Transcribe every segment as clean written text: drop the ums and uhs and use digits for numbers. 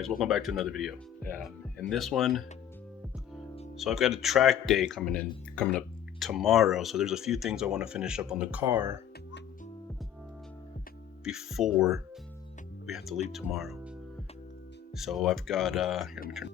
guys, welcome back to another video. In this one, so I've got a track day coming up tomorrow, so there's a few things I want to finish up on the car before we have to leave tomorrow. So I've got here, let me turn.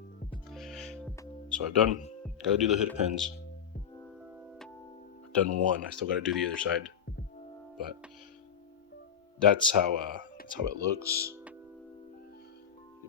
So gotta do the hood pins. I've done one, I still gotta do the other side, but that's how it looks.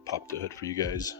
Pop the hood for you guys.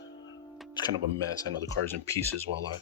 It's kind of a mess. I know the car's in pieces while I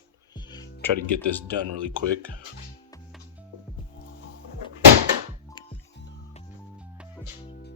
try to get this done really quick.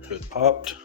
Hood popped.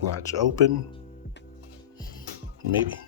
Latch open. Maybe.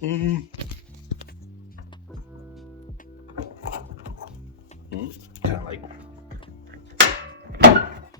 Kind of like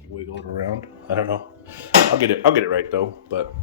wiggle it around. I don't know. I'll get it right though, but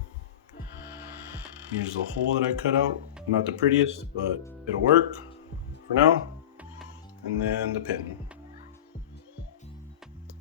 here's the hole that I cut out. Not the prettiest, but it'll work for now. And then the pin.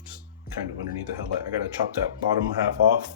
Just kind of underneath the headlight. I gotta chop that bottom half off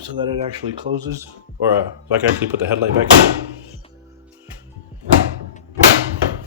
so that it actually closes, or so I can actually put the headlight back in.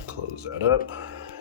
Close that up,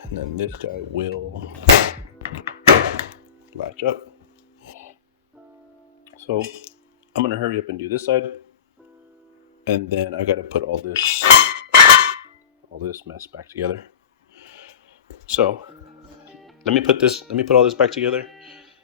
and then this guy will latch up. So I'm gonna hurry up and do this side, and then I gotta put all this mess back together. So let me put all this back together,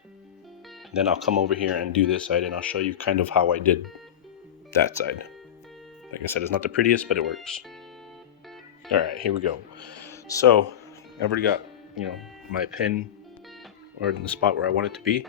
and then I'll come over here and do this side, and I'll show you kind of how I did that side. Like I said, it's not the prettiest, but it works. All right, here we go. So I've already got, my pin or in the spot where I want it to be.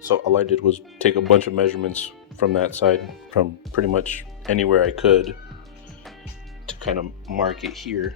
So all I did was take a bunch of measurements from that side, from pretty much anywhere I could, to kind of mark it here.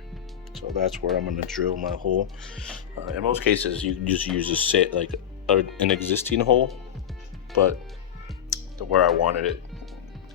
So that's where I'm going to drill my hole. In most cases, you can just use an existing hole, but where I wanted it,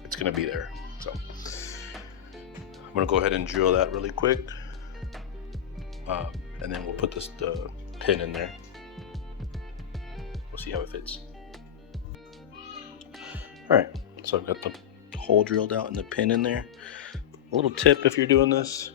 it's going to be there. So I'm going to go ahead and drill that really quick. And then we'll put the pin in there. We'll see how it fits. Alright, so I've got the hole drilled out and the pin in there. A little tip if you're doing this,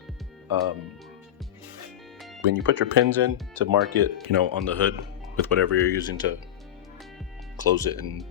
when you put your pins in to mark it, on the hood with whatever you're using to close it and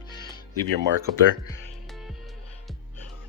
leave your mark up there,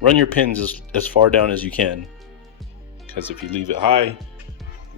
run your pins as far down as you can, because if you leave it high,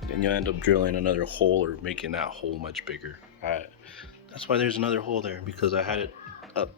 then you'll end up drilling another hole or making that hole much bigger. That's why there's another hole there, because I had it up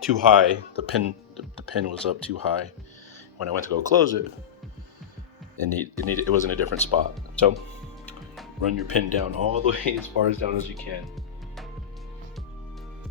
too high. The pin was up too high. When I went to go close it, it was in a different spot. So run your pin down all the way as far down as you can.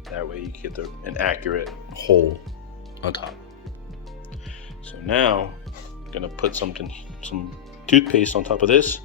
That way you get an accurate hole on top. So now I'm gonna put some toothpaste on top of this.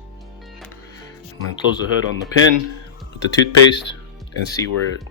I'm gonna close the hood on the pin with the toothpaste and see where it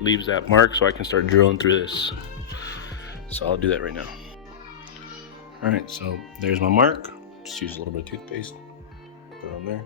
leaves that mark, so I can start drilling through this. So I'll do that right now. All right, so there's my mark. Just use a little bit of toothpaste, put it on there.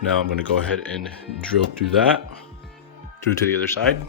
Now I'm gonna go ahead and drill through to the other side,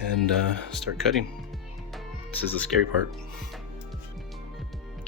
and start cutting. This is the scary part.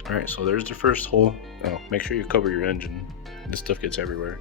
All right, so there's the first hole. Oh, make sure you cover your engine. This stuff gets everywhere.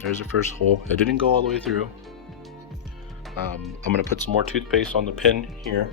There's the first hole. It didn't go all the way through. I'm gonna put some more toothpaste on the pin here,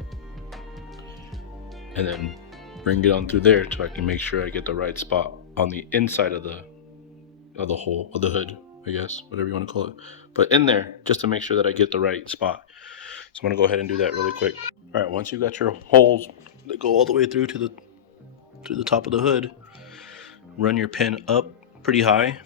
and then bring it on through there so I can make sure I get the right spot on the inside of the hole, of the hood, I guess, whatever you want to call it. But in there, just to make sure that I get the right spot. So I'm gonna go ahead and do that really quick. All right, once you got your holes that go all the way through to the top of the hood, run your pin up pretty high.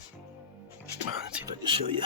Let's see if I can show you.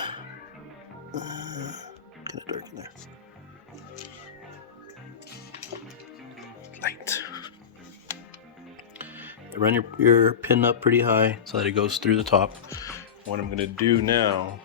Kind of dark in there. Light. Run your pin up pretty high so that it goes through the top. What I'm going to do now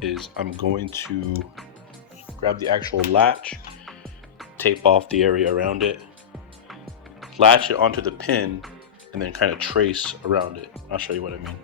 is I'm going to grab the actual latch, tape off the area around it, latch it onto the pin and then kind of trace around it. I'll show you what I mean.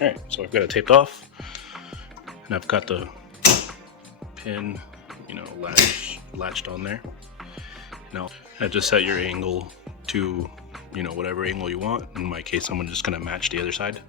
All right, so I've got it taped off, and I've got the pin, latched on there. Now, I just set your angle to, whatever angle you want. In my case, I'm just gonna match the other side,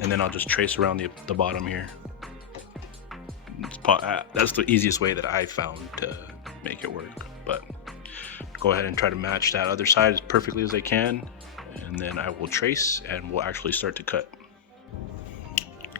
and then I'll just trace around the bottom here. That's the easiest way that I found to make it work. But go ahead and try to match that other side as perfectly as I can, and then I will trace and we'll actually start to cut.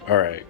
All right,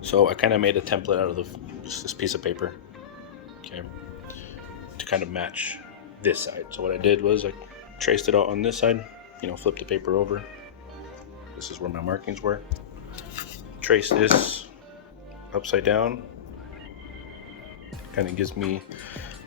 so I kind of made a template out of just this piece of paper, okay, to kind of match this side. So what I did was I traced it out on this side, flipped the paper over. This is where my markings were. Trace this upside down. Kind of gives me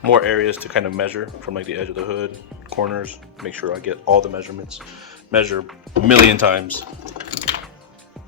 more areas to kind of measure from like the edge of the hood, corners, make sure I get all the measurements, measure a million times.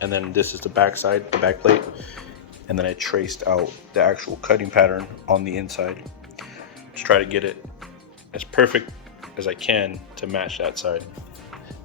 And then this is the back side, the back plate. And then I traced out the actual cutting pattern on the inside. Just try to get it as perfect as I can to match that side.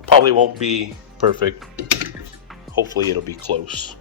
Probably won't be perfect. Hopefully it'll be close.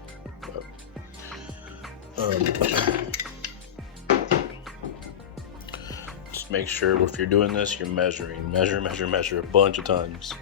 Just make sure if you're doing this, you're measuring, measure a bunch of times.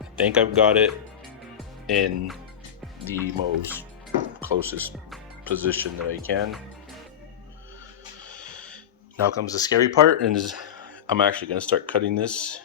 I think I've got it in the most closest position that I can. Now comes the scary part, and I'm actually going to start cutting this.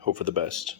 Hope for the best.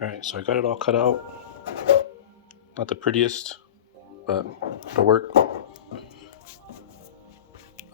All right, so I got it all cut out. Not the prettiest, but it'll work.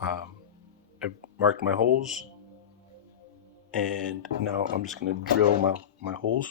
I've marked my holes, and now I'm just going to drill my holes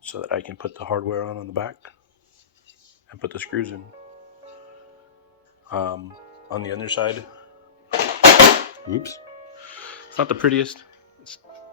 so that I can put the hardware on the back and put the screws in. On the underside, oops, it's not the prettiest.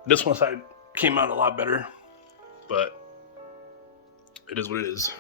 This one side came out a lot better, but it is what it is.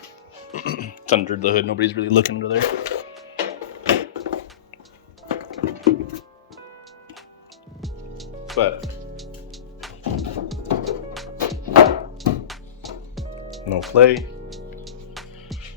It's under the hood. Nobody's really looking under there. But no play.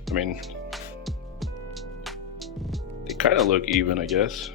I mean, they kind of look even, I guess.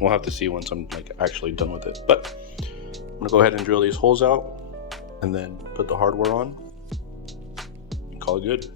We'll have to see once I'm actually done with it. But I'm gonna go ahead and drill these holes out and then put the hardware on and call it good.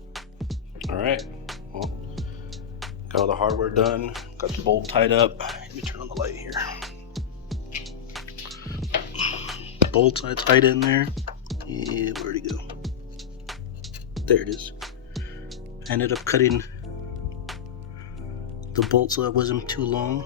All right, well, got all the hardware done, got the bolt tied up. Let me turn on the light here. Bolts I tied in there. Yeah, where'd it go? There it is. I ended up cutting the bolt so that wasn't too long.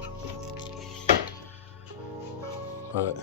But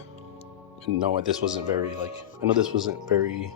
no, this wasn't very I know this wasn't very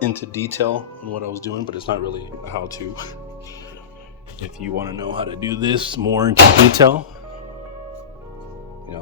into detail on what I was doing, but it's not really a how-to. If you want to know how to do this more into detail,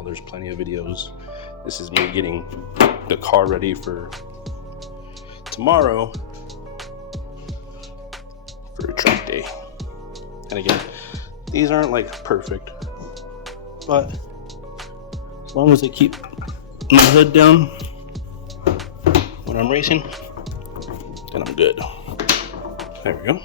there's plenty of videos. This is me getting the car ready for tomorrow for a track day. And again, these aren't perfect, but as long as I keep my hood down when I'm racing, then I'm good. There we go.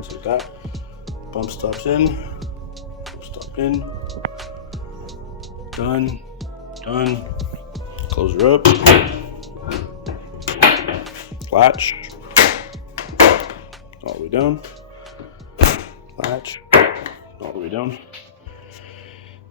So that bump stops in, done, close her up, latch, all the way down, latch, all the way down,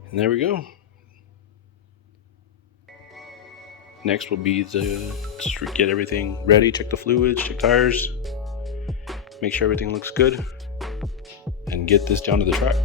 and there we go. Next will be just get everything ready, check the fluids, check tires, make sure everything looks good, and get this down to the track.